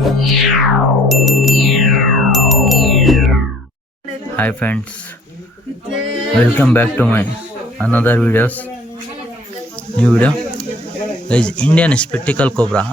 Hi friends, welcome back to my another videos. New video is Indian spectacle cobra.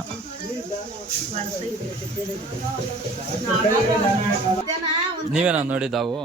ನೀವೇನ ನೋಡಿದಾವು?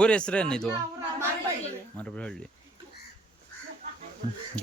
ಊರ ಹೆಸರೇನಿದು? ಮರಬಳ್ಳಿ.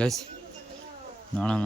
Guys ನೋಡೋಣ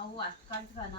ಅವು ಅಷ್ಟು ಕಳ್ಸ್ಕನ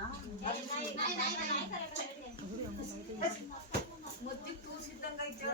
ಮುದ್ದಿಗೆ ತೂಸಿದ್ದಂಗೆ ಐತೆ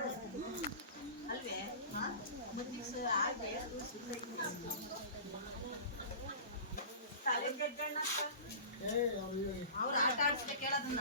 ಅಲ್ವೇ ಮುದ್ದಿಗೆ ಹಾಗೆ ತಲೆ ಕೆಟ್ಟಣ್ಣ ಅವ್ರು ಆಟ ಆಡಿಸ್ಬೇಕು ಕೇಳೋದನ್ನ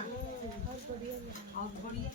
ಅವ್ರು ಬಡಿಯ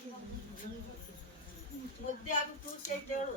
ಮುದ್ದೆ ಆಗಿ ತೂಸಿ ಐತೆ ಹೇಳು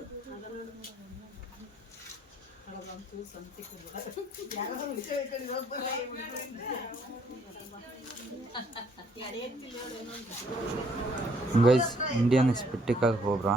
ಗೈಸ್ ಇಂಡಿಯನ್ ಸ್ಪೆಕ್ಟಿಕಲ್ ಕೋಬ್ರಾ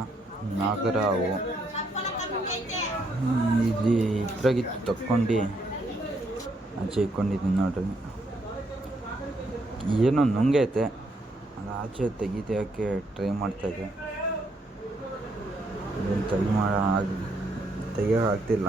ನಾಗರ ಅವು ಇದು ಇದ್ರಾಗಿತ್ತು ತಕ್ಕೊಂಡು ಆಚೆ ಇಟ್ಕೊಂಡಿದ್ದೀನಿ ನೋಡ್ರಿ. ಏನೋ ನುಂಗೈತೆ ಅದು ಆಚೆ ತೆಗಿಯೋಕ್ಕೆ ಟ್ರೈ ಮಾಡ್ತಾಯಿದ್ದೆ, ಏನು ತೆಗಿಯೋಕೆ ಆಗ್ತಿಲ್ಲ.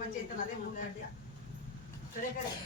ಮಂಚೆ ಐತಲ್ಲ ಅದೇ 3 ಗಂಟೆ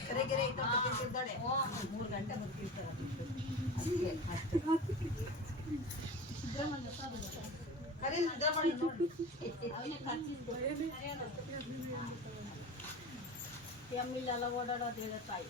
ಕರೆಗೆರೆ ಐತಾಳೆ 3 ಗಂಟೆ ಬರ್ತಿರ್ತಾರೆ. ಎಮ್ಮಿಲ್ಲೆಲ್ಲ ಓಡಾಡೋದು ತಾಯಿ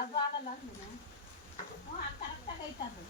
ಅದು ಆಗಲ್ಲ ಕರೆಕ್ಟಾಗಿ ಐತದು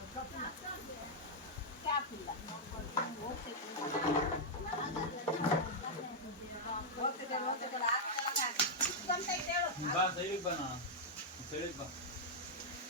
ಕ್ಯಾಪ್ ಇಲ್ಲ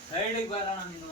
ಸೈಡಿಗೆ ಬರೋಣ ನೀನು.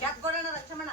ಕ್ಯಾಪ್ ಕೊಡೋಣ Lakshmana.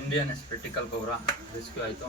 Indian spectacle cobra rescue ಆಯಿತು.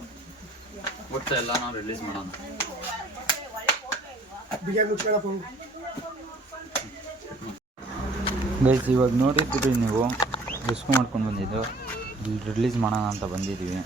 ಒಟ್ಟು ಎಲ್ಲ ನಾವು ರಿಲೀಸ್ ಮಾಡೋಣ. ಗೈಸ್ ಇವಾಗ ನೋಡಿದ್ದೀರಿ ನೀವು, ರೆಸ್ಕ್ಯೂ ಮಾಡ್ಕೊಂಡು ಬಂದಿದ್ದು ರಿಲೀಸ್ ಮಾಡೋಣ ಅಂತ ಬಂದಿದ್ದೀವಿ.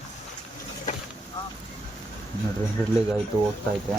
ರಿಲೀಸ್ ಆಯಿತು, ಹೋಗ್ತಾಯಿದೆ.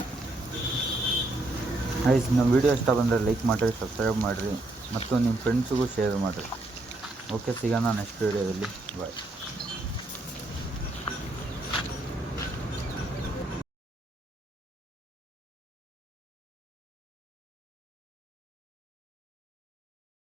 ಗೈಸ್ ನಮ್ಮ ವಿಡಿಯೋ ಇಷ್ಟ ಬಂದರೆ ಲೈಕ್ ಮಾಡಿರಿ, ಸಬ್ಸ್ಕ್ರೈಬ್ ಮಾಡಿರಿ ಮತ್ತು ನಿಮ್ಮ ಫ್ರೆಂಡ್ಸಿಗೂ ಶೇರ್ ಮಾಡಿರಿ. ಓಕೆ, ಸಿಗೋಣ ನೆಕ್ಸ್ಟ್ ವಿಡಿಯೋದಲ್ಲಿ. ಬಾಯ್.